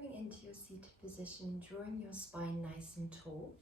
Coming into your seated position, drawing your spine nice and tall.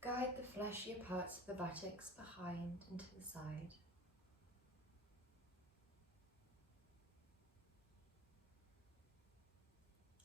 Guide the fleshier parts of the buttocks behind and to the side.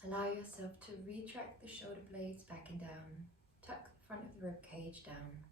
Allow yourself to retract the shoulder blades back and down. Tuck the front of the rib cage down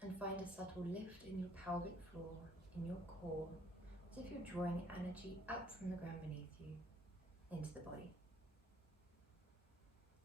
and find a subtle lift in your pelvic floor, in your core, as if you're drawing energy up from the ground beneath you into the body.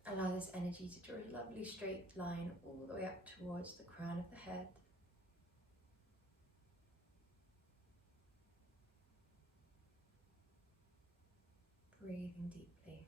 Allow this energy to draw a lovely straight line all the way up towards the crown of the head. Breathing deeply.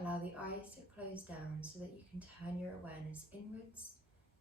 Allow the eyes to close down so that you can turn your awareness inwards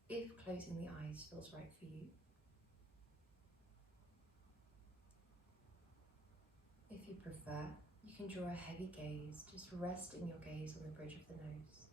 if closing the eyes feels right for you. If you prefer, you can draw a heavy gaze, just resting your gaze on the bridge of the nose.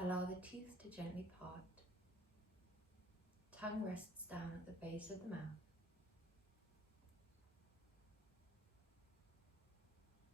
Allow the teeth to gently part. Tongue rests down at the base of the mouth.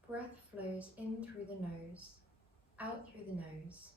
Breath flows in through the nose, out through the nose.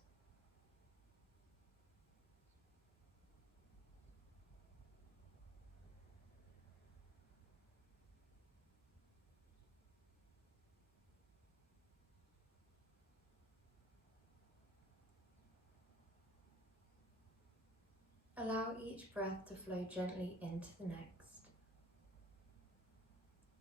Allow each breath to flow gently into the next.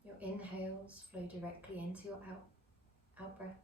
Your inhales flow directly into your out breaths,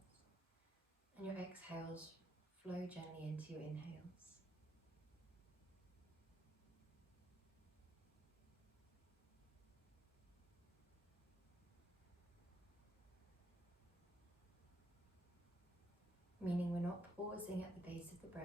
and your exhales flow gently into your inhales. Meaning we're not pausing at the base of the breath.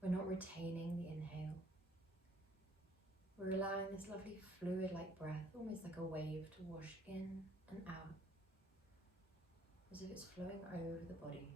We're not retaining the inhale. We're allowing this lovely fluid-like breath, almost like a wave, to wash in and out, as if it's flowing over the body.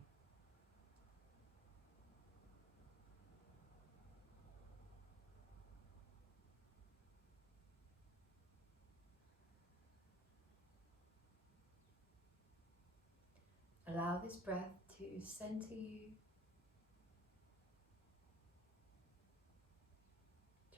Allow this breath to center you,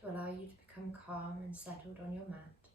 to allow you to become calm and settled on your mat.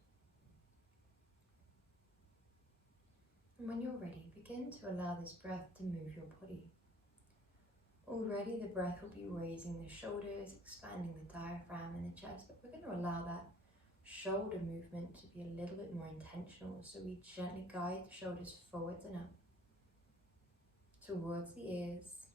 And when you're ready, begin to allow this breath to move your body. Already the breath will be raising the shoulders, expanding the diaphragm and the chest, but we're going to allow that shoulder movement to be a little bit more intentional, so we gently guide the shoulders forwards and up, towards the ears,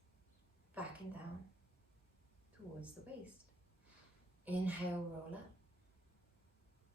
back and down, towards the waist. Inhale, roll up.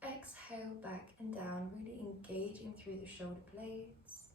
Exhale, back and down, really engaging through the shoulder blades.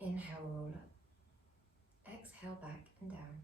Inhale, roll up. Exhale, back and down.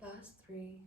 Last 3.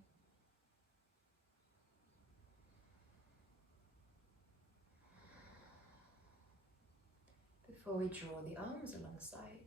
Before we draw the arms alongside,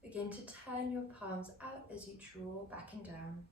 begin to turn your palms out as you draw back and down.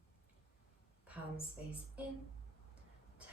Palms face in,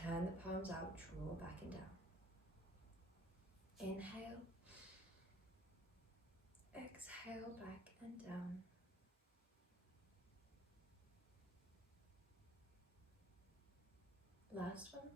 turn the palms out, draw back and down. Inhale, exhale, back and down. Last one,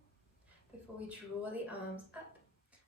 before we draw the arms up,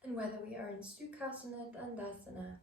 and whether we are in Sukhasana, Dandasana,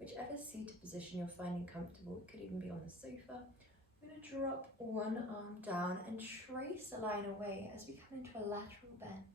whichever seated position you're finding comfortable, it could even be on the sofa, I'm going to drop one arm down and trace a line away as we come into a lateral bend.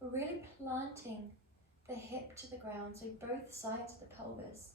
We're really planting the hip to the ground, so both sides of the pelvis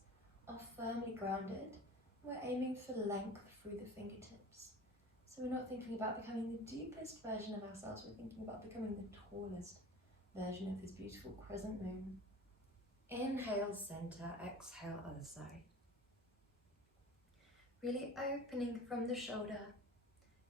are firmly grounded. We're aiming for length through the fingertips. So we're not thinking about becoming the deepest version of ourselves, we're thinking about becoming the tallest version of this beautiful crescent moon. Inhale, center, exhale, other side. Really opening from the shoulder,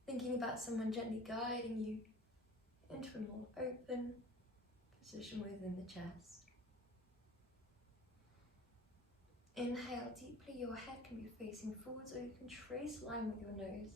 thinking about someone gently guiding you into a more open position within the chest. Inhale deeply, your head can be facing forwards, or you can trace a line with your nose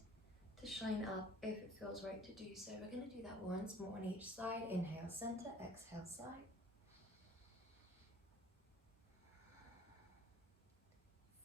to shine up if it feels right to do so. We're going to do that once more on each side. Inhale, center, exhale, side.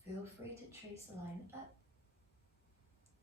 Feel free to trace a line up.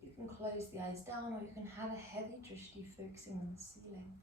You can close the eyes down, or you can have a heavy drishti focusing on the ceiling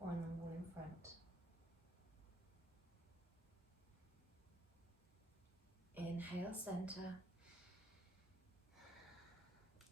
or on the wall in front. Inhale, center.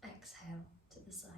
Exhale to the side.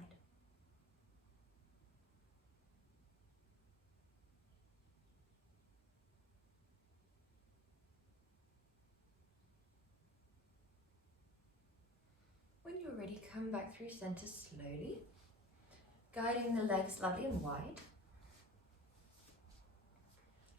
When you're ready, come back through center slowly, guiding the legs lovely and wide.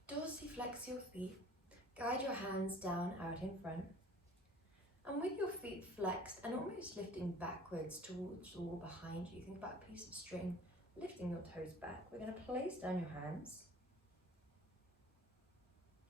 Dorsiflex your feet. Guide your hands down out in front. And with your feet flexed and almost lifting backwards towards the wall behind you, think about a piece of string, lifting your toes back. We're going to place down your hands.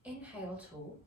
Inhale tall.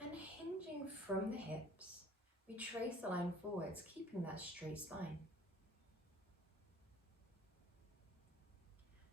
And hinging from the hips, we trace the line forwards, keeping that straight spine.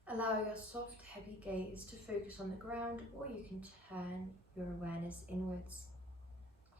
Allow your soft, heavy gaze to focus on the ground, or you can turn your awareness inwards.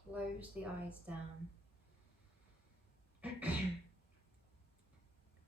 Close the eyes down.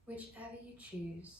Whichever you choose,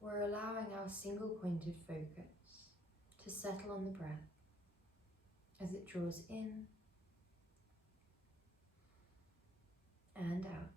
we're allowing our single-pointed focus to settle on the breath as it draws in and out.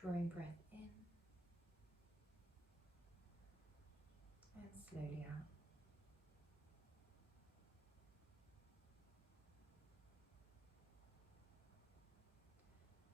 Drawing breath in and slowly out.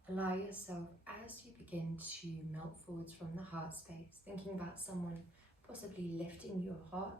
Allow yourself, as you begin to melt forwards from the heart space, thinking about someone possibly lifting your heart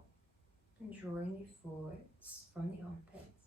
and drawing you forwards from the armpits.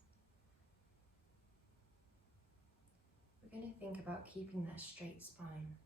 We're going to think about keeping that straight spine.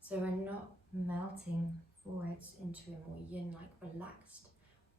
So we're not melting forwards into a more yin-like relaxed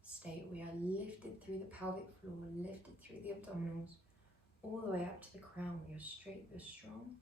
state. We are lifted through the pelvic floor, lifted through the abdominals, all the way up to the crown. We are straight, we're strong.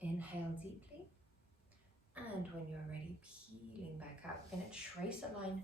Inhale deeply. And when you're ready, peeling back out, we're going to trace a line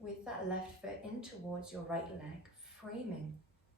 with that left foot in towards your right leg, framing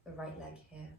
the right leg here.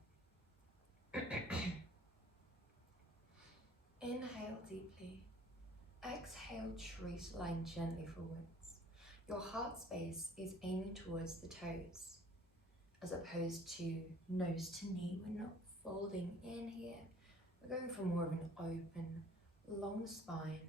Inhale deeply. Exhale, trace a line gently forwards. Your heart space is aiming towards the toes, as opposed to nose to knee. We're not folding in here. We're going for more of an open, long spine.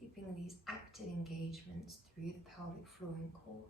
Keeping these active engagements through the pelvic floor and core.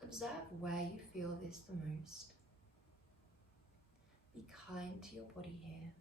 Observe where you feel this the most. Be kind to your body here.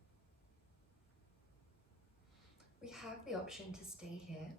We have the option to stay here,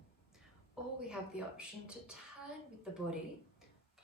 or we have the option to turn with the body,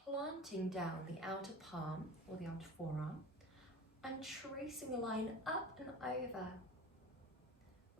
planting down the outer palm or the outer forearm and tracing a line up and over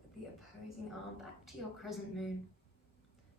with the opposing arm back to your crescent moon.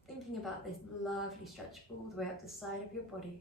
Thinking about this lovely stretch all the way up the side of your body.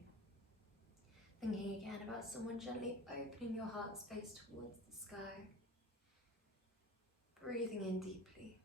Thinking again about someone gently opening your heart space towards the sky. Breathing in deeply.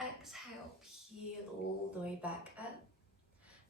Exhale, peel all the way back up.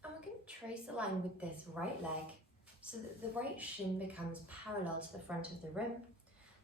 And we're going to trace a line with this right leg so that the right shin becomes parallel to the front of the rim.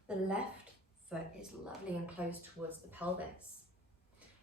The left foot is lovely and close towards the pelvis.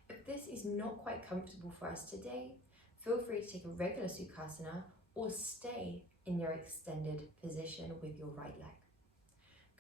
If this is not quite comfortable for us today, feel free to take a regular Sukhasana or stay in your extended position with your right leg.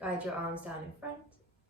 Guide your arms down in front,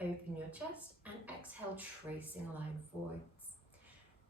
open your chest, and exhale, tracing a line forwards.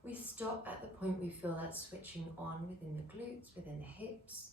We stop at the point we feel that switching on within the glutes, within the hips.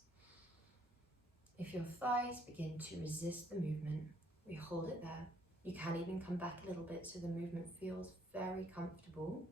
If your thighs begin to resist the movement, we hold it there. You can even come back a little bit so the movement feels very comfortable.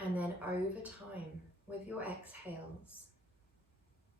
And then over time, with your exhales,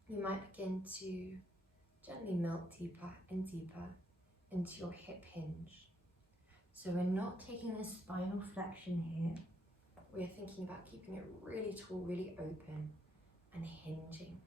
you might begin to gently melt deeper and deeper into your hip hinge. So we're not taking a spinal flexion here. We're thinking about keeping it really tall, really open, and hinging.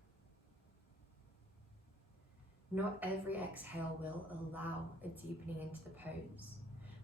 Not every exhale will allow a deepening into the pose,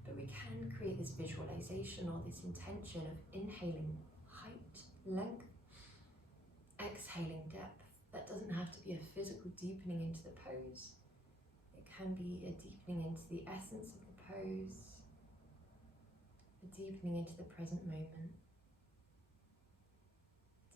but we can create this visualization or this intention of inhaling height, length, exhaling depth. That doesn't have to be a physical deepening into the pose. It can be a deepening into the essence of the pose, a deepening into the present moment,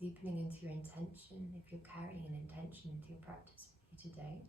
deepening into your intention if you're carrying an intention into your practice with you today.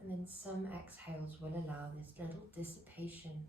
And then some exhales will allow this little dissipation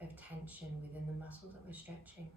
of tension within the muscle that we're stretching.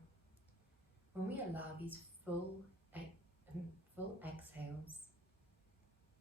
When we allow these full exhales,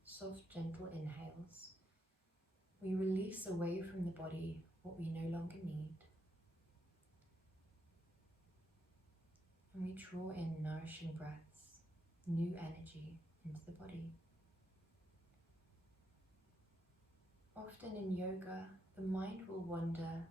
soft, gentle inhales, we release away from the body what we no longer need. And we draw in nourishing breaths, new energy into the body. Often in yoga, the mind will wander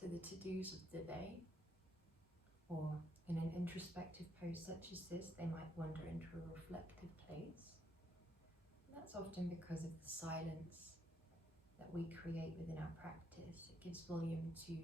to the to-dos of the day, or in an introspective pose such as this, they might wander into a reflective place. And that's often because of the silence that we create within our practice. It gives volume to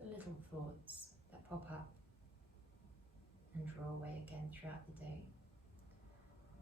the little thoughts that pop up and draw away again throughout the day.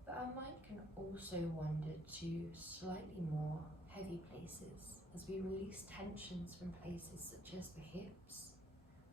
But our mind can also wander to slightly more heavy places as we release tensions from places such as the hips,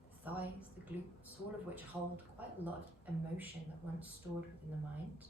the thighs, the glutes, all of which hold quite a lot of emotion that once stored within the mind.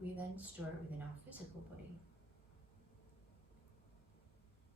We then store it within our physical body.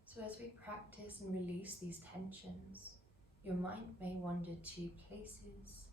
So as we practice and release these tensions, your mind may wander to places,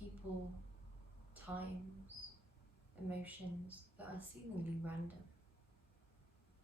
people, times, emotions that are seemingly random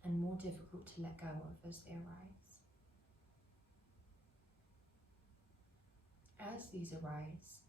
and more difficult to let go of as they arise. As these arise,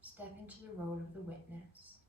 step into the role of the witness,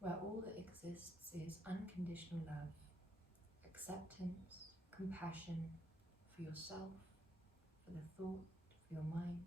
where all that exists is unconditional love, acceptance, compassion for yourself, for the thought, for your mind,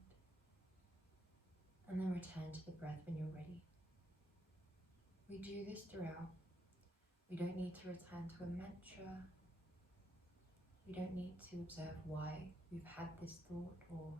and then return to the breath when you're ready. We do this throughout. We don't need to return to a mantra. We don't need to observe why we've had this thought or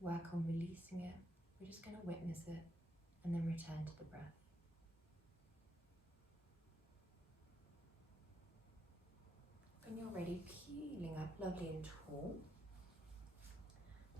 work on releasing it. We're just going to witness it and then return to the breath. When you're ready, peeling up lovely and tall,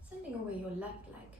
sending away your left leg,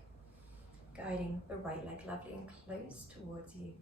guiding the right leg lovely and close towards you.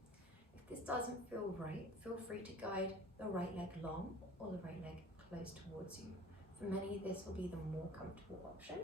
If this doesn't feel right, feel free to guide the right leg long or the right leg close towards you. For many, this will be the more comfortable option.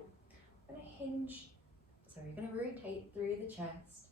We're going to rotate through the chest,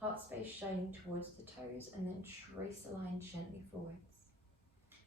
heart space shining towards the toes, and then trace a line gently forwards.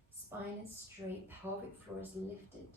Spine is straight, pelvic floor is lifted.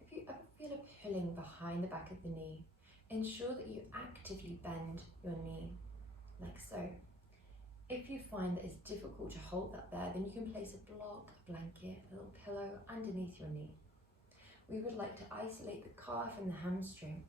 If you ever feel a pulling behind the back of the knee, ensure that you actively bend your knee, like so. If you find that it's difficult to hold that there, then you can place a block, a blanket, a little pillow underneath your knee. We would like to isolate the calf and the hamstring,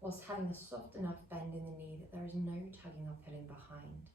whilst having a soft enough bend in the knee that there is no tugging or pulling behind.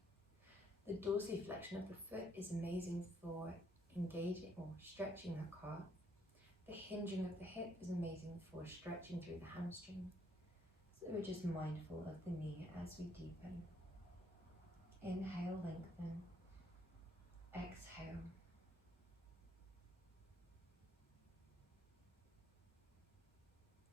The dorsiflexion of the foot is amazing for engaging or stretching the calf. The hinging of the hip is amazing for stretching through the hamstring. So we're just mindful of the knee as we deepen. Inhale, lengthen. Exhale.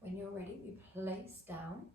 When you're ready, we place down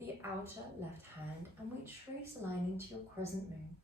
the outer left hand and we trace a line into your crescent moon.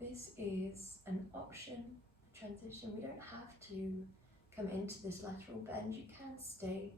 This is an option, a transition. We don't have to come into this lateral bend. You can stay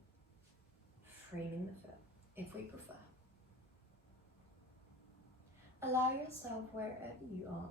framing the foot if we prefer. Allow yourself, wherever you are,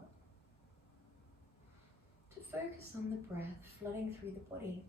to focus on the breath flooding through the body.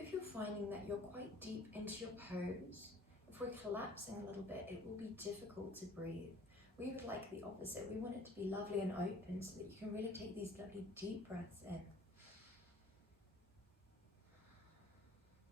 If you're finding that you're quite deep into your pose, if we're collapsing a little bit, it will be difficult to breathe. We would like the opposite. We want it to be lovely and open so that you can really take these lovely deep breaths in.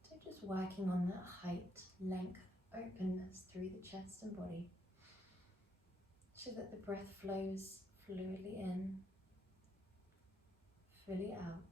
So just working on that height, length, openness through the chest and body, so that the breath flows fluidly in, fully out.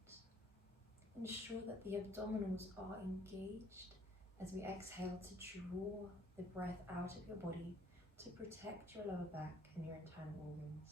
Ensure that the abdominals are engaged as we exhale to draw the breath out of your body to protect your lower back and your internal organs.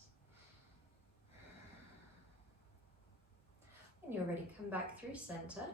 When you're ready, come back through center.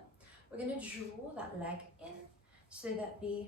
We're going to draw that leg in so that the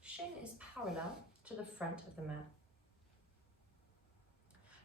shin is parallel to the front of the mat.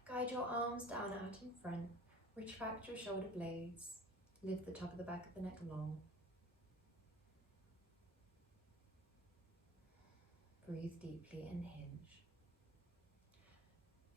Guide your arms down out in front. Retract your shoulder blades. Lift the top of the back of the neck long. Breathe deeply and hinge.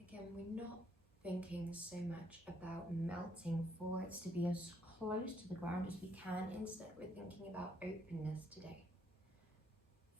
Again, we're not thinking so much about melting forwards to be as close to the ground as we can. Instead, we're thinking about openness today.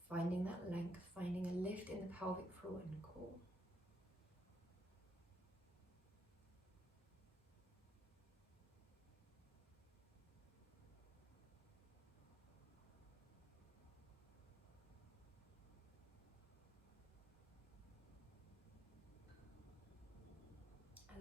Finding that length, finding a lift in the pelvic floor and core.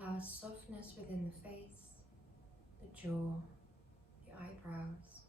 Allow a softness within the face, the jaw, the eyebrows,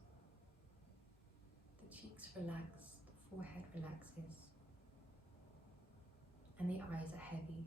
the cheeks relax, the forehead relaxes, and the eyes are heavy,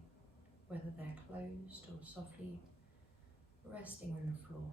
whether they're closed or softly resting on the floor.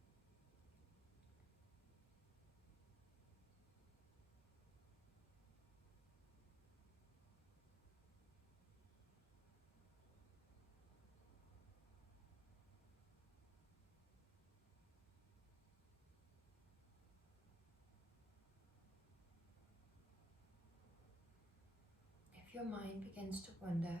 If your mind begins to wander,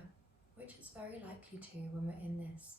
which it's very likely to when we're in this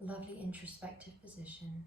lovely introspective position,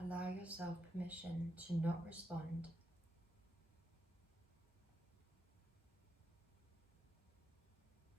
allow yourself permission to not respond.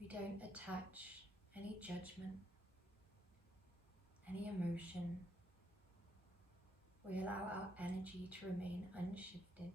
We don't attach any judgment, any emotion. We allow our energy to remain unshifted.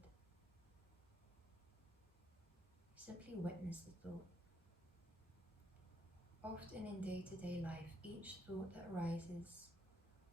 We simply witness the thought. Often in day-to-day life, each thought that arises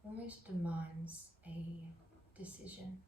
almost demands a decision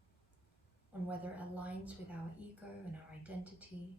on whether it aligns with our ego and our identity,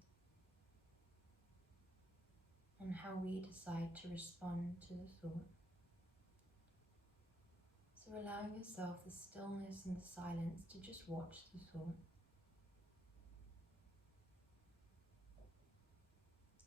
on how we decide to respond to the thought. So allowing yourself the stillness and the silence to just watch the thought.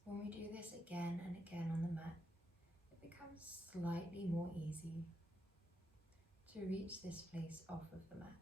When we do this again and again on the mat, it becomes slightly more easy to reach this place off of the mat.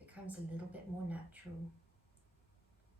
It becomes a little bit more natural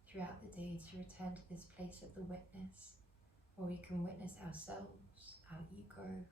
throughout the day to return to this place of the witness, where we can witness ourselves, our ego,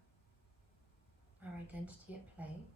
our identity at play.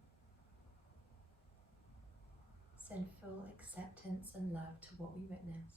Send full acceptance and love to what we witness.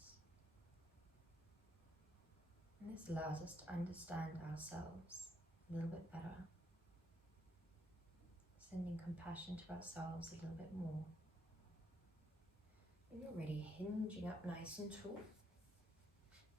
And this allows us to understand ourselves a little bit better, sending compassion to ourselves a little bit more. When you're ready, hinging up nice and tall,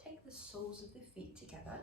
take the soles of the feet together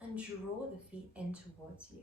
and draw the feet in towards you.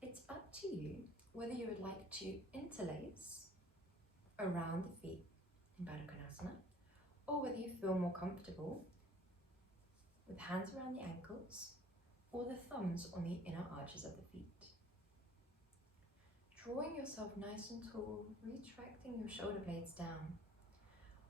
It's up to you whether you would like to interlace around the feet in Baddha Konasana, or whether you feel more comfortable with hands around the ankles or the thumbs on the inner arches of the feet. Drawing yourself nice and tall, retracting your shoulder blades down.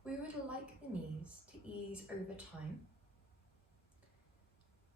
We would like the knees to ease over time.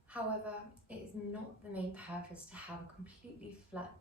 However, it is not the main purpose to have a completely flat,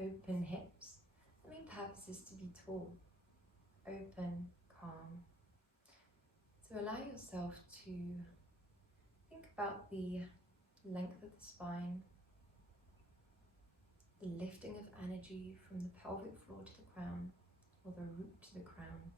open hips. The main purpose is to be tall, open, calm. So allow yourself to think about the length of the spine, the lifting of energy from the pelvic floor to the crown, or the root to the crown.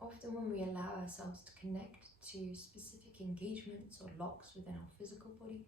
Often when we allow ourselves to connect to specific engagements or locks within our physical body,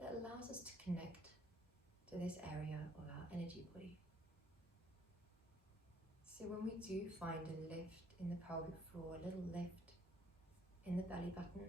it allows us to connect to this area of our energy body. So when we do find a lift in the pelvic floor, a little lift in the belly button,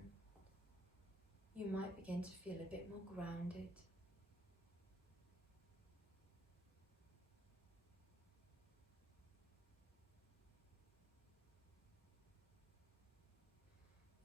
you might begin to feel a bit more grounded.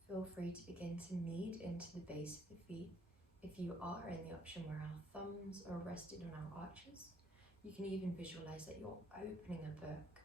Feel free to begin to knead into the base of the feet. If you are in the option where our thumbs are rested on our arches, you can even visualize that you're opening a book.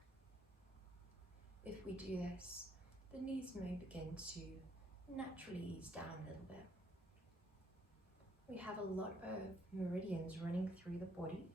If we do this, the knees may begin to naturally ease down a little bit. We have a lot of meridians running through the body.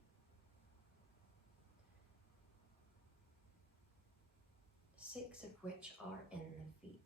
Six of which are in the feet,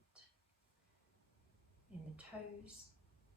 in the toes,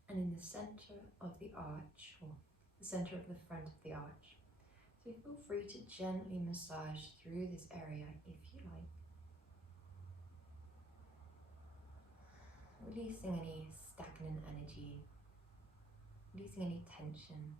and in the center of the arch, or the center of the front of the arch. So feel free to gently massage through this area if you like. Releasing any stagnant energy, releasing any tension.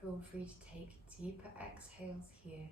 Feel free to take deeper exhales here,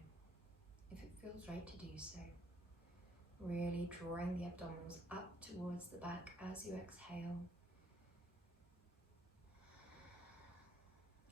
if it feels right to do so. Really drawing the abdominals up towards the back as you exhale,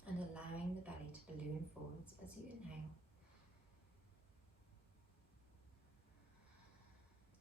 and allowing the belly to balloon forwards as you inhale.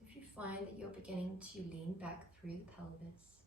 If you find that you're beginning to lean back through the pelvis,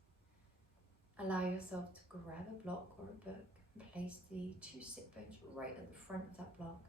allow yourself to grab a block or a book and place the two sit bones right at the front of that block.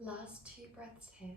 Last 2 breaths here.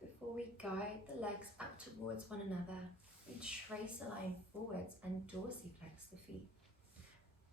Before we guide the legs up towards one another, we trace a line forwards and dorsiflex the feet.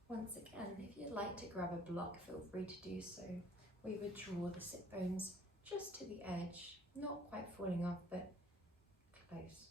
Once again, if you'd like to grab a block, feel free to do so. We would draw the sit bones just to the edge, not quite falling off, but close.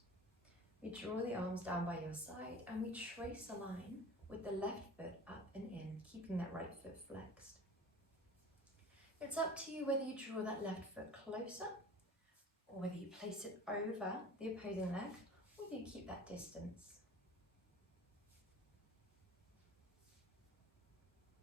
We draw the arms down by your side and we trace a line with the left foot up and in, keeping that right foot flexed. It's up to you whether you draw that left foot closer or whether you place it over the opposing leg, or whether you keep that distance.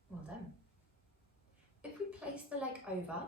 Well done. If we place the leg over,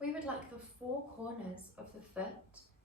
we would like the 4 corners of the foot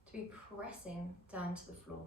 to be pressing down to the floor.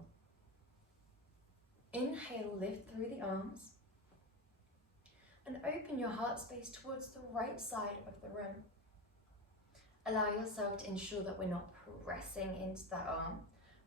Inhale, lift through the arms and open your heart space towards the right side of the room. Allow yourself to ensure that we're not pressing into that arm.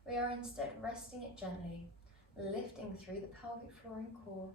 We are instead resting it gently, lifting through the pelvic floor and core,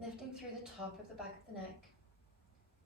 lifting through the top of the back of the neck.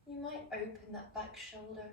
You might open that back shoulder,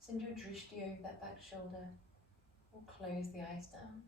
send your drishti over that back shoulder, or close the eyes down.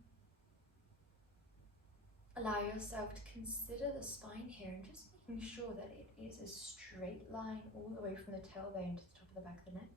Allow yourself to consider the spine here and just making sure that it is a straight line all the way from the tailbone to the top of the back of the neck,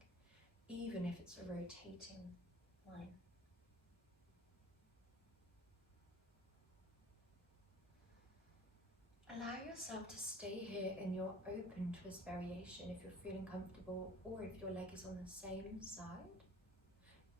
even if it's a rotating line. Allow yourself to stay here in your open twist variation if you're feeling comfortable, or if your leg is on the same side.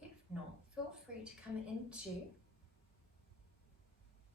If not, feel free to come into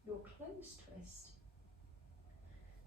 your closed twist.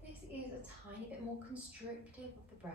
This is a tiny bit more constrictive of the breath,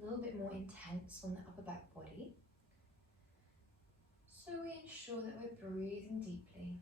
a little bit more intense on the upper back body. So we ensure that we're breathing deeply.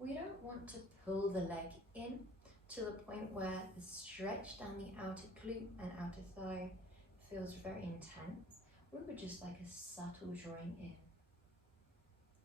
We don't want to pull the leg in to the point where the stretch down the outer glute and outer thigh feels very intense. We would just like a subtle drawing in,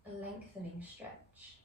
a lengthening stretch.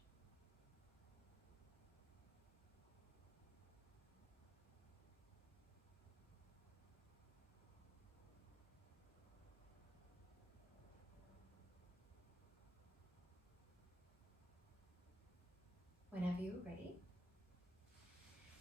whenever you're ready,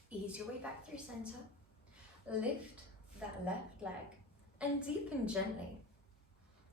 ease your way back through center. Lift that left leg and deepen gently.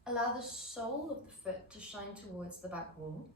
Allow the sole of the foot to shine towards the back wall.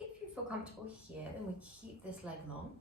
If you feel comfortable here, then we keep this leg long.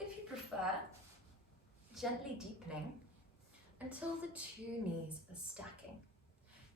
If you prefer, gently deepening until the two knees are stacking.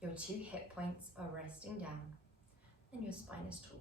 Your two hip points are resting down and your spine is tall.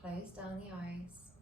Close down the eyes.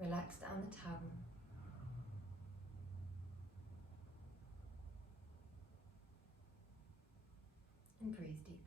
Relax down the tongue. And breathe deeply.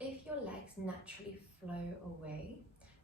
If your legs naturally flow away,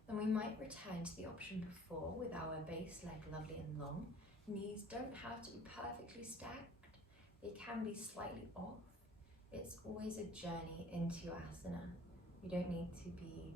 then we might return to the option before with our base leg lovely and long. Knees don't have to be perfectly stacked. They can be slightly off. It's always a journey into your asana. You don't need to be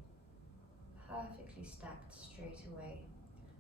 perfectly stacked straight away.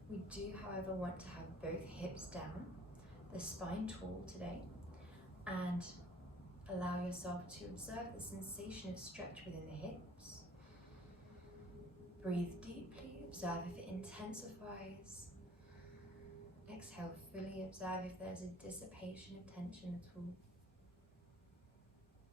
We do, however, want to have both hips down, the spine tall today, and allow yourself to observe the sensation of stretch within the hips. Breathe deeply, observe if it intensifies. Exhale fully, observe if there's a dissipation of tension at all.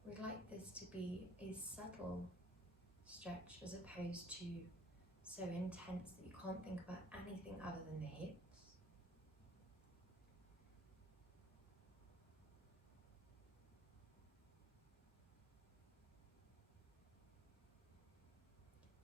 We'd like this to be a subtle stretch as opposed to so intense that you can't think about anything other than the hips.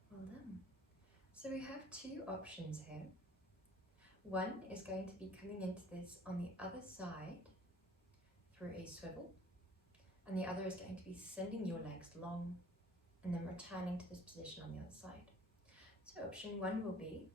Well done. So we have two options here. One is going to be coming into this on the other side through a swivel, and the other is going to be sending your legs long and then returning to this position on the other side. So option one will be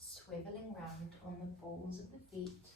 swiveling round on the balls of the feet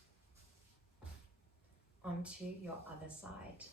onto your other side.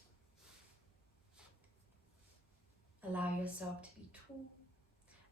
Allow yourself to be tall,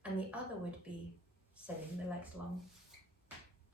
and the other would be sending the legs long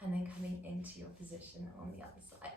and then coming into your position on the other side.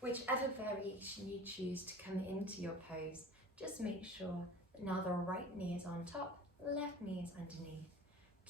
Whichever variation you choose to come into your pose, just make sure that now the right knee is on top, left knee is underneath.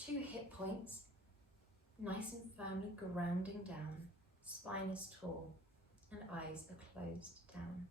Two hip points, nice and firmly grounding down, spine is tall, and eyes are closed down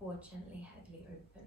or gently, heavily open.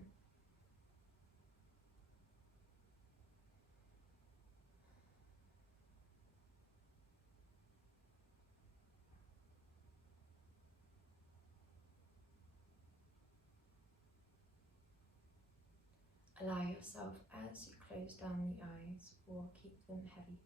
Allow yourself, as you close down the eyes or keep them heavy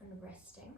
and resting,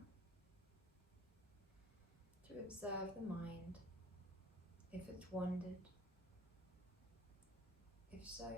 to observe the mind, if it's wandered. If so,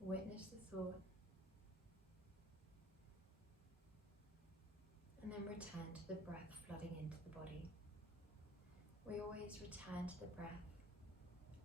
witness the thought and then return to the breath flooding into the body. We always return to the breath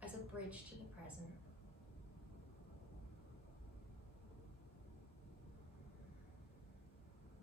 as a bridge to the present.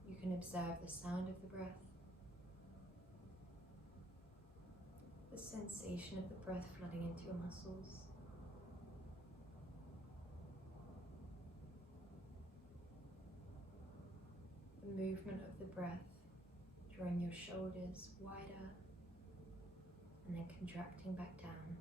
You can observe the sound of the breath, the sensation of the breath flooding into your muscles. The movement of the breath, drawing your shoulders wider and then contracting back down.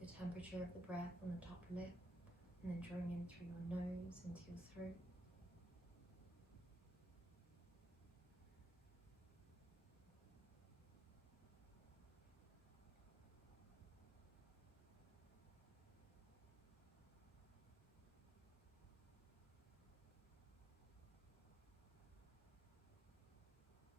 The temperature of the breath on the top lip and then drawing in through your nose into your throat.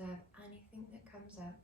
Observe anything that comes up.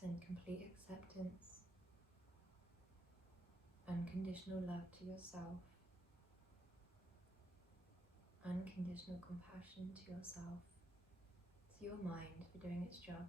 Send complete acceptance, unconditional love to yourself, unconditional compassion to yourself, to your mind for doing its job,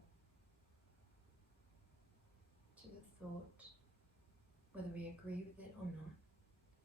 to the thought, whether we agree with it or not,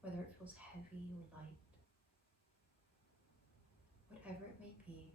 whether it feels heavy or light, whatever it may be.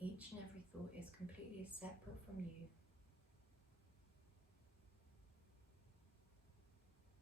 Each and every thought is completely separate from you.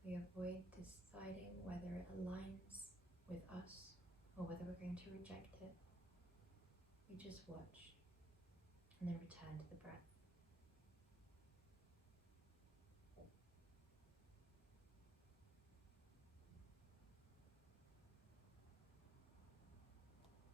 We avoid deciding whether it aligns with us or whether we're going to reject it. We just watch and then return to the breath.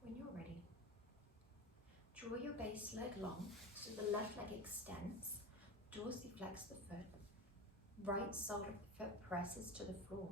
When you're ready, draw your base leg long so the left leg extends, dorsiflex the foot, right sole of the foot presses to the floor.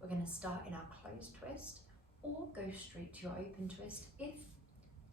We're going to start in our closed twist or go straight to your open twist if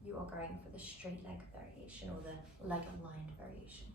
you are going for the straight leg variation or the leg aligned variation.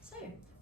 So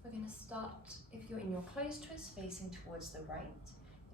we're going to start, if you're in your closed twist, facing towards the right.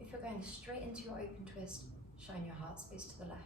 If you're going straight into your open twist, shine your heart space to the left.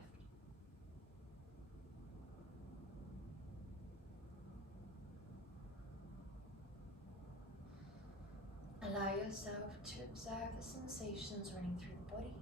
Allow yourself to observe the sensations running through the body.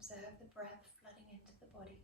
Observe the breath flooding into the body.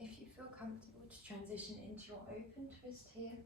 If you feel comfortable to transition into your open twist here,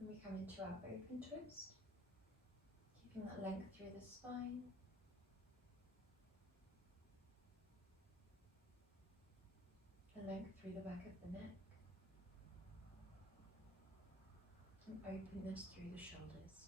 and we come into our open twist, keeping that length through the spine. A length through the back of the neck. And openness through the shoulders.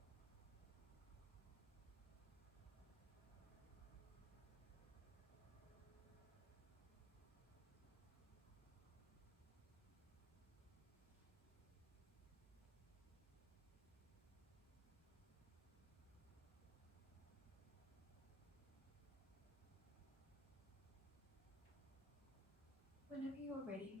Whenever you're ready,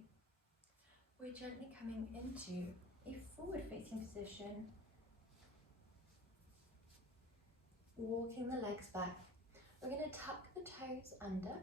we're gently coming into a forward-facing position, walking the legs back. We're going to tuck the toes under,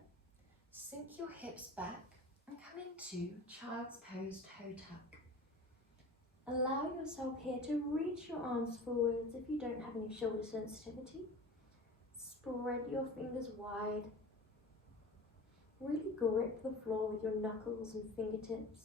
sink your hips back, and come into child's pose toe tuck. Allow yourself here to reach your arms forwards if you don't have any shoulder sensitivity. Spread your fingers wide. Really grip the floor with your knuckles and fingertips.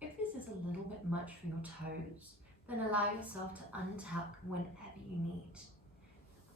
If this is a little bit much for your toes, then allow yourself to untuck whenever you need.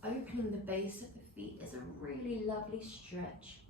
Opening the base of the feet is a really lovely stretch.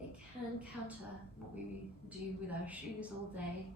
It can counter what we do with our shoes all day,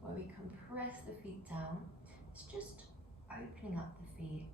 where we compress the feet down. It's just opening up the feet,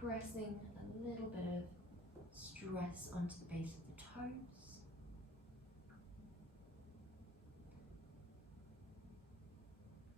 pressing a little bit of stress onto the base of the toes.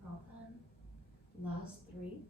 Well done. Last 3.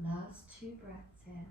Last 2 breaths here.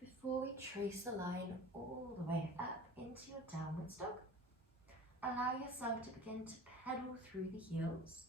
Before we trace a line all the way up into your downward dog, allow yourself to begin to pedal through the heels.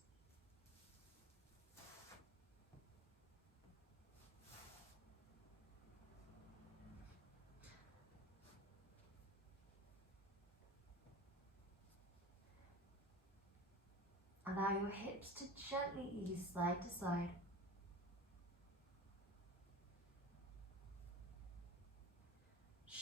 Allow your hips to gently ease side to side.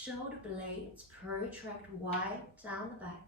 shoulder blades protract wide down the back.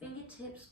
Fingertips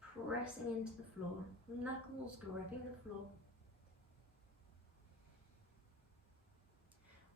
pressing into the floor, knuckles gripping the floor.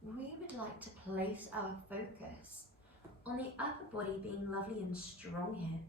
We would like to place our focus on the upper body being lovely and strong here.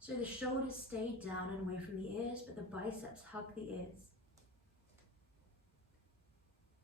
So the shoulders stay down and away from the ears, but the biceps hug the ears.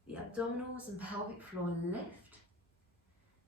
The abdominals and pelvic floor lift,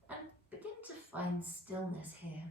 and begin to find stillness here.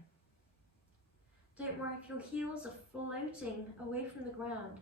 Don't worry if your heels are floating away from the ground.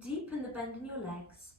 Deepen the bend in your legs,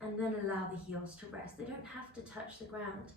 and then allow the heels to rest. They don't have to touch the ground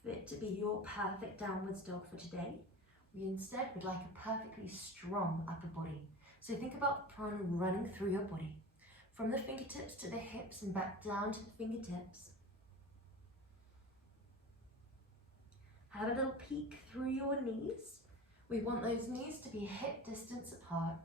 for it to be your perfect downwards dog for today. We instead would like a perfectly strong upper body. So think about the prana running through your body, from the fingertips to the hips and back down to the fingertips. Have a little peek through your knees. We want those knees to be hip distance apart.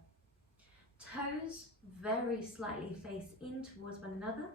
Toes very slightly face in towards one another,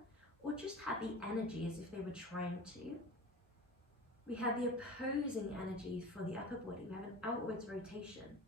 or just have the energy as if they were trying to. We have the opposing energy for the upper body. We have an outwards rotation,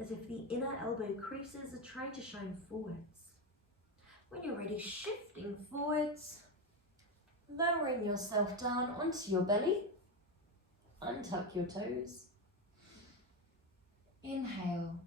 as if the inner elbow creases are trying to shine forwards. When you're ready, shifting forwards, lowering yourself down onto your belly, untuck your toes. Inhale,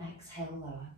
exhale, lower.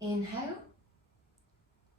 Inhale,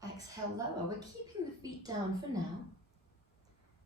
exhale, lower. We're keeping the feet down for now.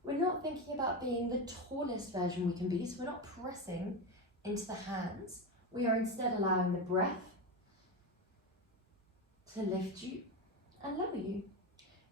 We're not thinking about being the tallest version we can be, so we're not pressing into the hands. We are instead allowing the breath to lift you and lower you.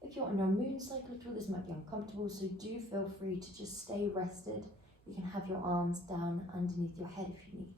If you're on your moon cycle at all, this might be uncomfortable, so do feel free to just stay rested. You can have your arms down underneath your head if you need.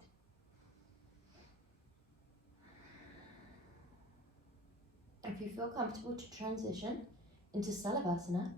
If you feel comfortable to transition into Salavasana,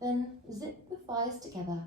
then zip the thighs together,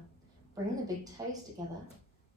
bring the big toes together,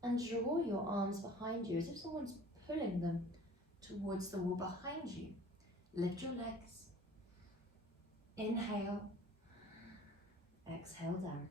and draw your arms behind you as if someone's pulling them towards the wall behind you. Lift your legs. Inhale, exhale down.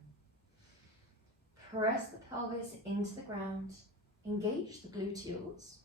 Press the pelvis into the ground, engage the gluteals.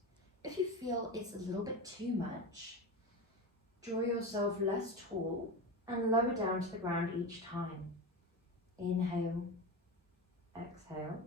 If you feel it's a little bit too much, draw yourself less tall and lower down to the ground each time. Inhale, exhale,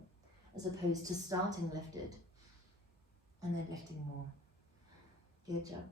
as opposed to starting lifted and then lifting more. Good job.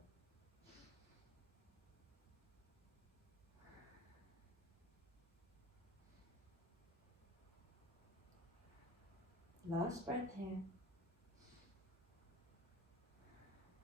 Last breath here.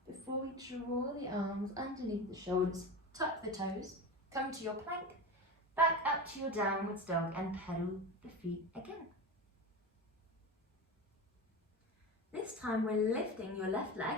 Before we draw the arms underneath the shoulders, tuck the toes, come to your plank, back up to your downwards dog and pedal the feet again. This time we're lifting your left leg,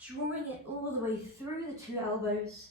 drawing it all the way through the two elbows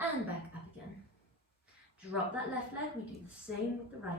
and back up again. Drop that left leg, we do the same with the right.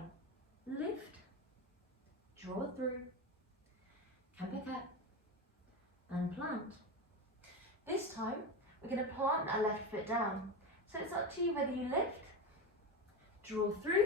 Lift, draw through, come back up and plant. This time we're going to plant that left foot down. So it's up to you whether you lift, draw through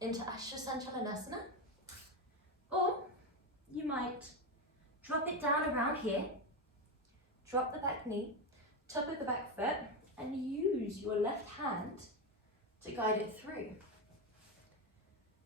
into Ashtanga, or you might drop it down around here, drop the back knee, top of the back foot, and use your left hand to guide it through.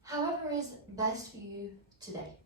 However is best for you today.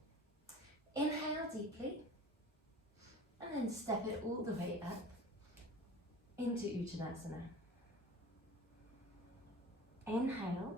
Inhale deeply, and then step it all the way up into Uttanasana. Inhale.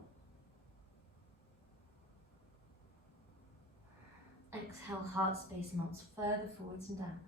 Exhale, heart space melts further forwards and down.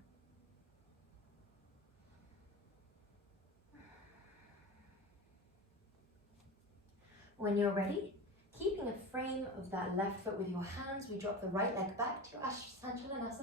When you're ready, keeping a frame of that left foot with your hands, we drop the right leg back to your Ashtanga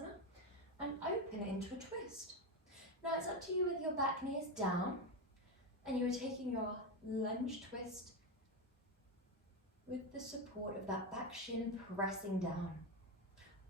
and open it into a twist. Now it's up to you whether your back knee is down and you are taking your lunge twist with the support of that back shin pressing down,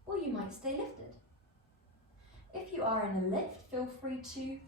or you might stay lifted. If you are in a lift, feel free to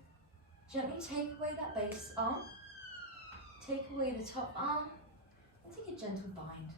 gently take away that base arm, take away the top arm, and take a gentle bind.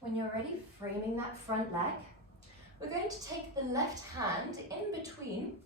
When you're ready, framing that front leg, we're going to take the left hand in between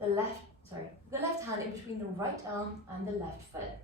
the left hand in between the right arm and the left foot.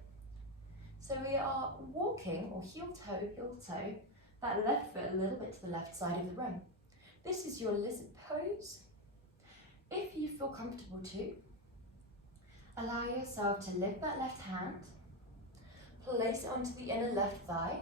So we are walking, or heel toe, that left foot a little bit to the left side of the room. This is your lizard pose. If you feel comfortable to, allow yourself to lift that left hand, place it onto the inner left thigh,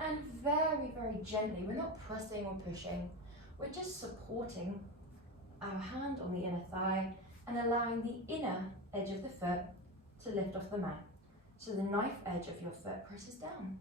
and very, very gently, we're not pressing or pushing, we're just supporting our hand on the inner thigh and allowing the inner edge of the foot to lift off the mat. So the knife edge of your foot presses down.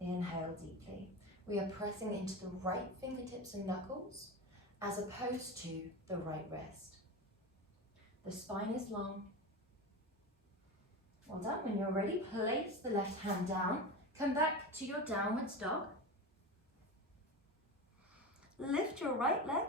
Inhale deeply. We are pressing into the right fingertips and knuckles as opposed to the right wrist. The spine is long. Well done. When you're ready, place the left hand down. Come back to your downwards dog. Lift your right leg.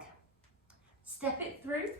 Step it through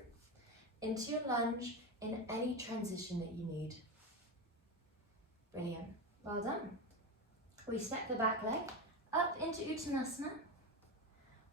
into your lunge in any transition that you need. Brilliant. Well done. We step the back leg up into Uttanasana.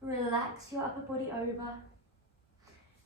Relax your upper body over.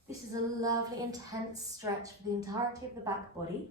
This is a lovely intense stretch for the entirety of the back body.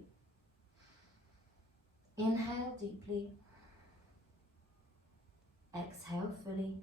Inhale deeply. Exhale fully.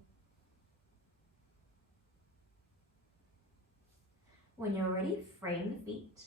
When you're ready, frame the feet.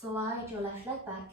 Slide your left leg back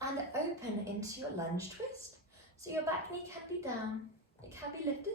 and open into your lunge twist. So your back knee can be down, it can be lifted.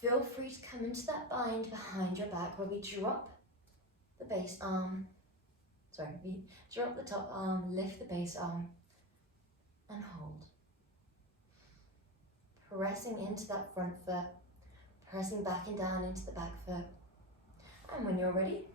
Feel free to come into that bind behind your back where we drop the base arm. We drop the top arm, lift the base arm, and hold. Pressing into that front foot, pressing back and down into the back foot. And when you're ready,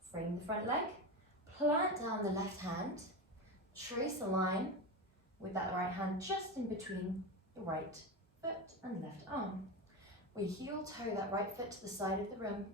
frame the front leg, plant down the left hand, trace a line with that right hand just in between the right foot and left arm. We heel toe that right foot to the side of the room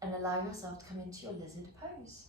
and allow yourself to come into your lizard pose.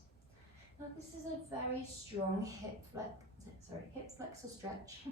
Now this is a very strong hip flexor stretch.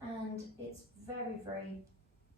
And it's very, very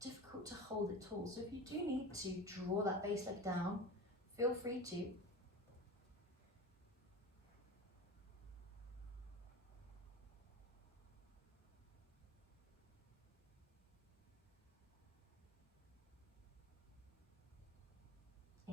difficult to hold it tall. So if you do need to draw that base leg down, feel free to.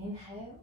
Inhale.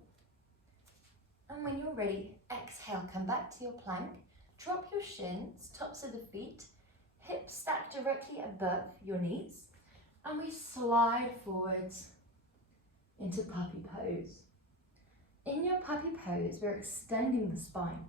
And when you're ready, exhale, come back to your plank. Drop your shins, tops of the feet, hips stacked directly above your knees. And we slide forwards into puppy pose. In your puppy pose, we're extending the spine.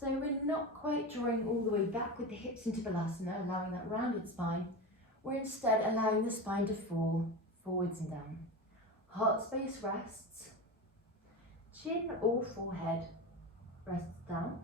So we're not quite drawing all the way back with the hips into Balasana, allowing that rounded spine. We're instead allowing the spine to fall forwards and down. Heart space rests. Chin or forehead rests down.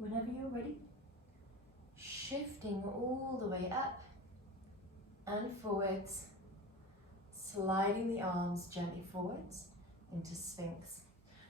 Whenever you're ready, shifting all the way up and forwards, sliding the arms gently forwards into Sphinx.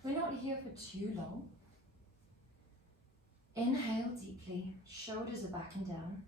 We're not here for too long. Inhale deeply, shoulders are back and down.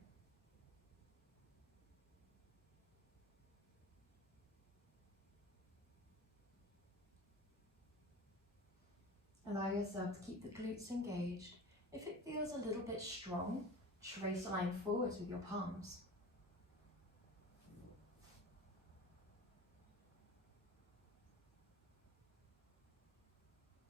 Allow yourself to keep the glutes engaged. If it feels a little bit strong, trace a line forwards with your palms.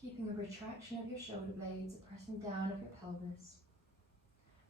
Keeping a retraction of your shoulder blades, pressing down of your pelvis.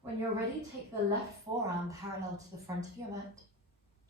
When you're ready, take the left forearm parallel to the front of your mat.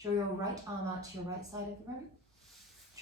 Draw your right arm out to your right side of the room.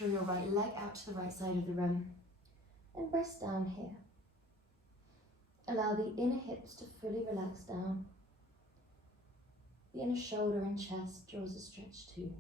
Draw your right leg out to the right side of the room and rest down here. Allow the inner hips to fully relax down. The inner shoulder and chest draws a stretch too.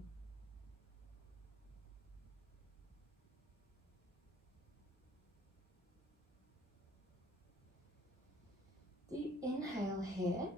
Deep inhale here.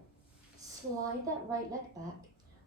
Slide that right leg back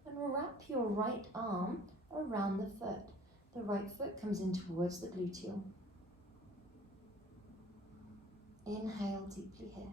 and wrap your right arm around the foot. The right foot comes in towards the gluteal. Inhale deeply here.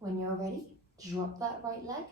When you're ready, drop that right leg.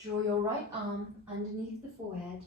Draw your right arm underneath the forehead.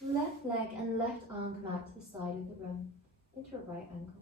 Left leg and left arm come out to the side of the room into a right angle.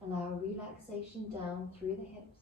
Allow relaxation down through the hips.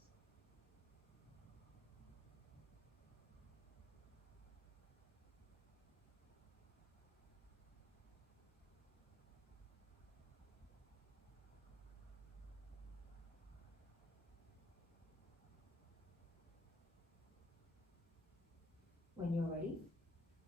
When you're ready,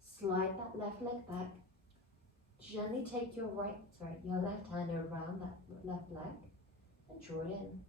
slide that left leg back. Gently take your left hand around that left leg and draw it in.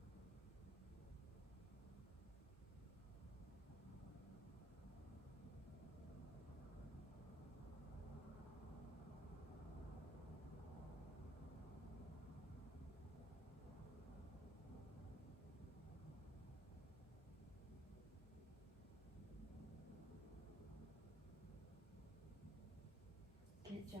Good job.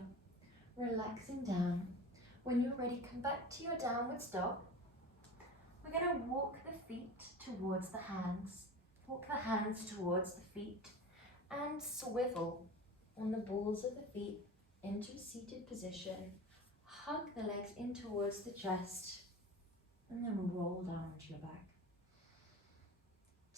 Relaxing down. When you're ready, come back to your downward dog. We're going to walk the feet towards the hands. Walk the hands towards the feet and swivel on the balls of the feet into a seated position. Hug the legs in towards the chest and then roll down onto your back.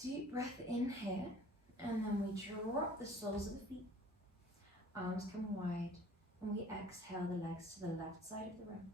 Deep breath in here and then we drop the soles of the feet. Arms come wide and we exhale the legs to the left side of the room.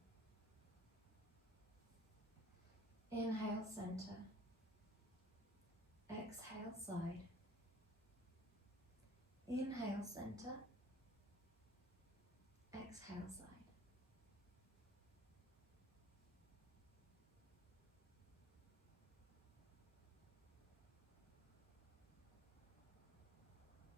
Inhale, center. Exhale, side. Inhale, center. Exhale, side.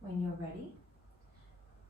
When you're ready,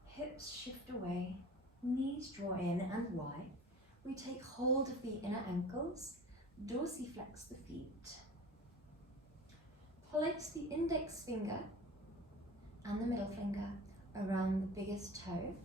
hips shift away, knees draw in and wide. We take hold of the inner ankles, dorsiflex the feet. Place the index finger and the middle finger around the biggest toe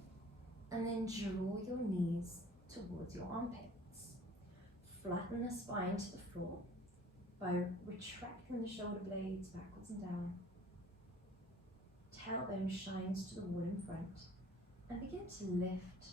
and then draw your knees towards your armpits. Flatten the spine to the floor by retracting the shoulder blades backwards and down. Tailbone shines to the wall in front and begin to lift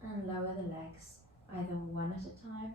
and lower the legs, either one at a time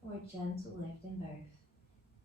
or a gentle lift in both,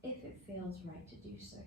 if it feels right to do so.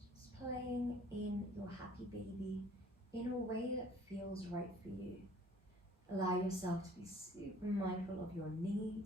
Just playing in your happy baby in a way that feels right for you. Allow yourself to be super mindful of your knees,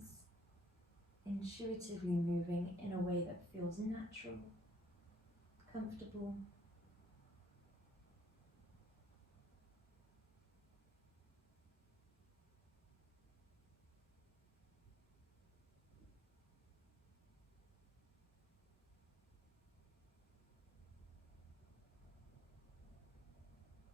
intuitively moving in a way that feels natural, comfortable.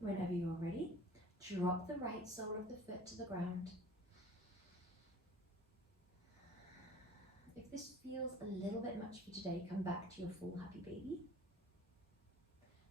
Whenever you're ready, drop the right sole of the foot to the ground. If this feels a little bit much for today, come back to your full happy baby.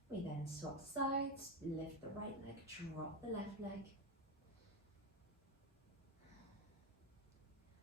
We then swap sides, lift the right leg, drop the left leg.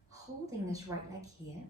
Holding this right leg here,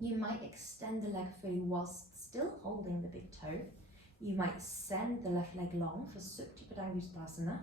you might extend the leg fully whilst still holding the big toe You might send the left leg long for Supta Padangusthasana,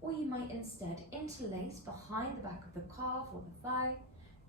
or you might instead interlace behind the back of the calf or the thigh.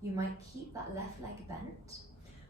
You might keep that left leg bent.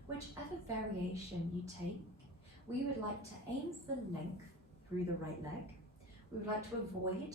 Whichever variation you take, we would like to aim for length through the right leg. We would like to avoid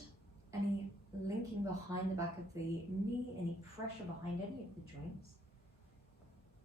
any linking behind the back of the knee, any pressure behind any of the joints.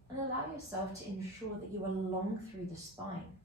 And allow yourself to ensure that you are long through the spine.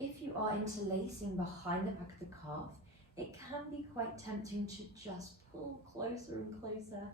If you are interlacing behind the back of the calf, it can be quite tempting to just pull closer and closer.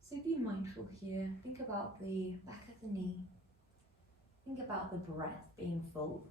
So be mindful here. Think about the back of the knee. Think about the breath being full.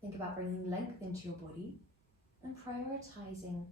Think about bringing length into your body and prioritizing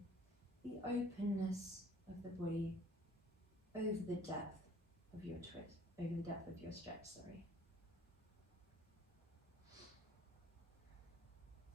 the openness of the body over the depth of your twist, over the depth of your stretch, sorry.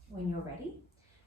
When you're ready,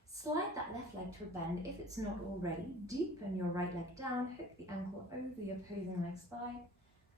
slide that left leg to a bend if it's not already. Deepen your right leg down, hook the ankle over your opposing leg's thigh,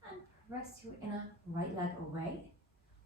and press your inner right leg away,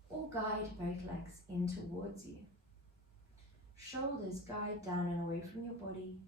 or guide both legs in towards you. Shoulders guide down and away from your body.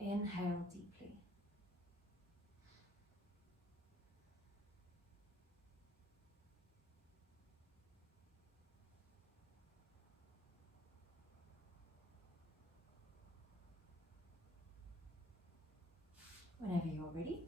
Inhale deeply. Whenever you're ready,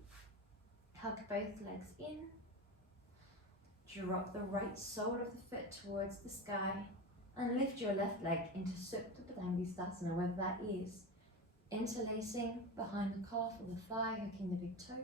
hug both legs in. Drop the right sole of the foot towards the sky and lift your left leg into Supta Padangusthasana, whether that is interlacing behind the calf or the thigh, hooking the big toe,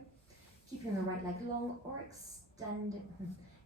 keeping the right leg long or extending,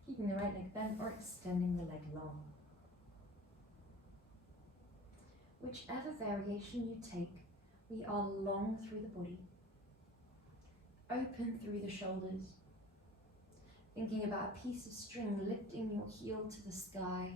keeping the right leg bent or extending the leg long. Whichever variation you take, we are long through the body, open through the shoulders, thinking about a piece of string lifting your heel to the sky.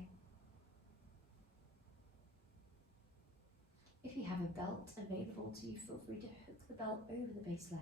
If you have a belt available to you, feel free to hook the belt over the base leg,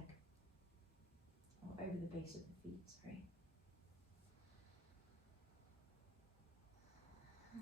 or over the base of the feet, sorry.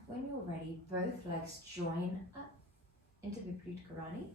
When you're ready, both legs join up into Viparita Karani.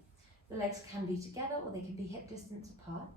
The legs can be together or they can be hip distance apart.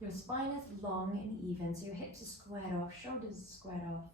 Your spine is long and even, so your hips are squared off, shoulders are squared off.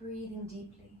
Breathing deeply.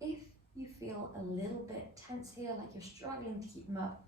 If you feel a little bit tense here, like you're struggling to keep them up,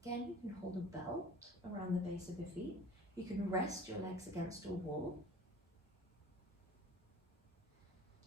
again, you can hold a belt around the base of your feet. You can rest your legs against a wall.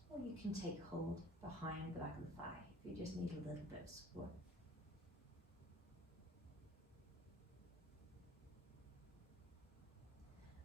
Or you can take hold behind the back of the thigh if you just need a little bit of support.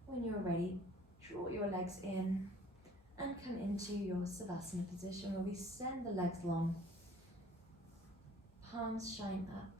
When you're ready, draw your legs in and come into your Savasana position where we send the legs long. Palms shine up,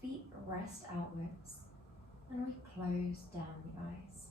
feet rest outwards, and we close down the eyes.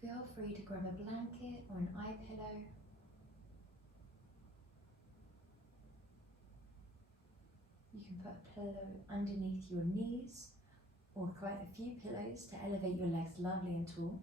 Feel free to grab a blanket or an eye pillow. You can put a pillow underneath your knees or quite a few pillows to elevate your legs lovely and tall.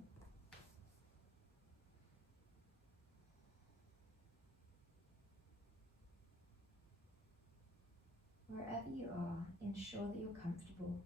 Wherever you are, ensure that you're comfortable.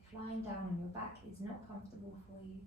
If lying down on your back is not comfortable for you,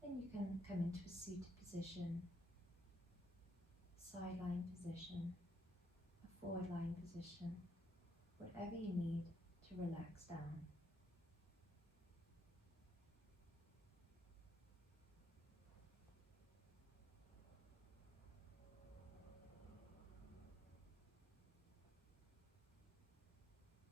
then you can come into a seated position, side lying position, a forward lying position, whatever you need to relax down.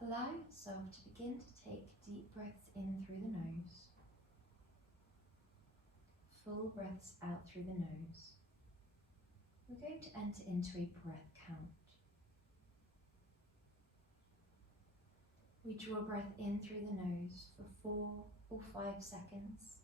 Allow yourself to begin to take deep breaths in through the nose, full breaths out through the nose. We're going to enter into a breath count. We draw breath in through the nose for 4 or 5 seconds.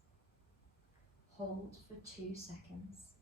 Hold for 2 seconds.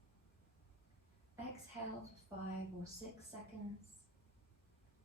Exhale for 5 or 6 seconds.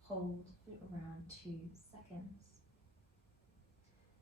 Hold for around 2 seconds.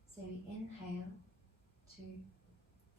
So we inhale, 2,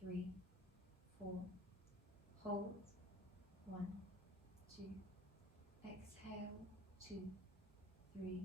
3, 4. Hold, 1, 2. Exhale, 2, 3,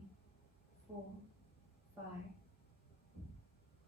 4, 5.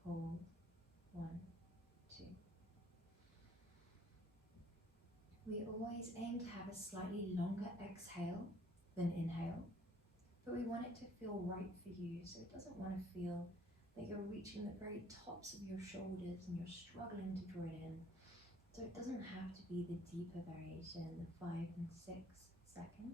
Hold, 1, 2. We always aim to have a slightly longer exhale than inhale, but we want it to feel right for you, so it doesn't want to feel that you're reaching the very tops of your shoulders and you're struggling to draw it in. So it doesn't have to be the deeper variation, the 5 and 6 second.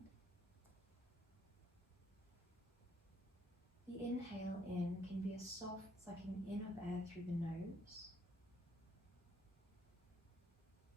The inhale in can be a soft sucking in of air through the nose.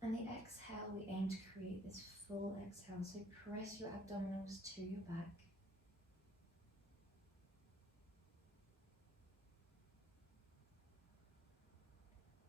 And the exhale, we aim to create this full exhale. So press your abdominals to your back.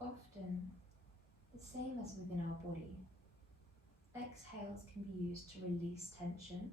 Often, the same as within our body, exhales can be used to release tension,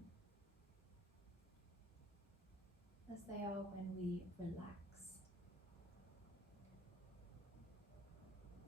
as they are when we relax.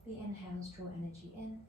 The inhales draw energy in.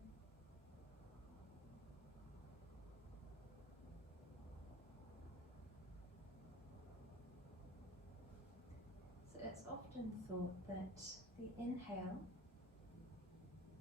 So it's often thought that the inhale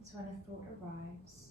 is when a thought arrives.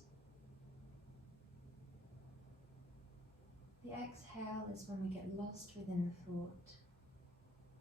The exhale is when we get lost within the thought,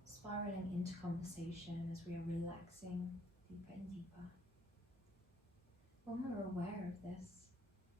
spiraling into conversation as we are relaxing deeper and deeper. When we're aware of this,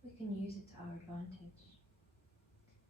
we can use it to our advantage.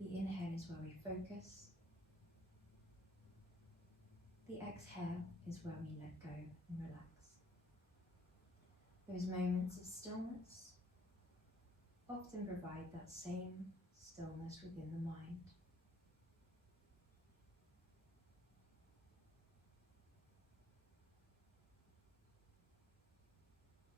The inhale is where we focus. The exhale is where we let go and relax. Those moments of stillness often provide that same stillness within the mind.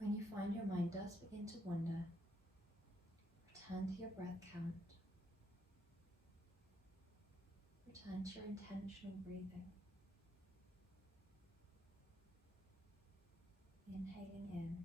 When you find your mind does begin to wander, return to your breath count. Return to your intentional breathing. Inhaling in,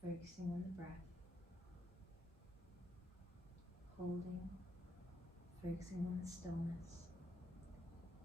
focusing on the breath. Holding, focusing on the stillness.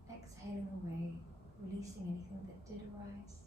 Exhaling away, releasing anything that did arise.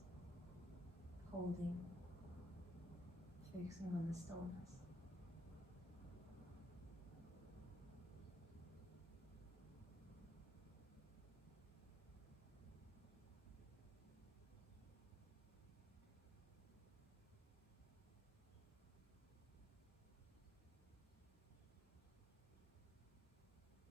Holding, focusing on the stillness.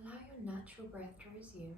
Allow your natural breath to resume.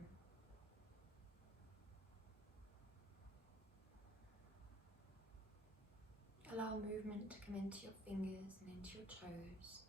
Allow movement to come into your fingers and into your toes.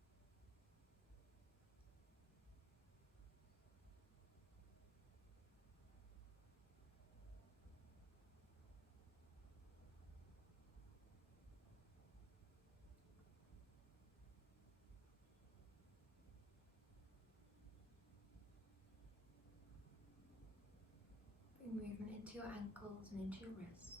movement into your ankles and into your wrists.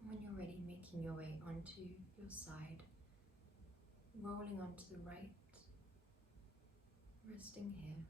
And when you're ready, making your way onto your side, rolling onto the right, resting here.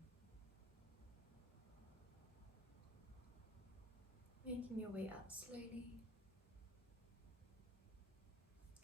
Making your way up slowly,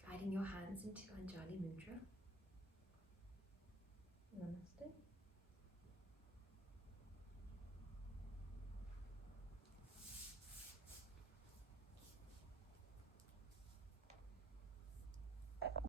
guiding your hands into Anjali Mudra.